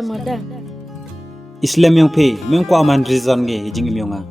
Islam ada. Islam yang pe meng ko aman reason ge hijing imyonga.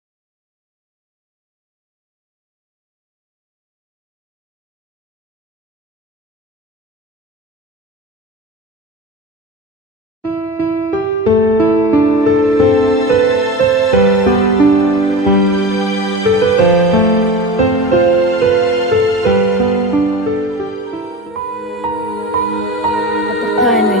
Apatane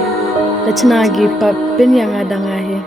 rachnagi papin yang ada ngahe.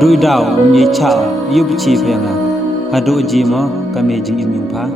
Dui dau nyi chao yub chi phenga. Hadu ji mo kami jing imyong pha.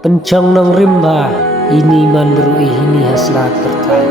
Pencang nang rimba ini man bro ini haslat terkait.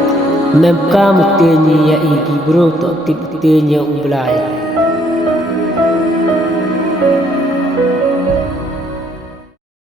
Memka mutenya ya igi bro tok tip tenya ublai.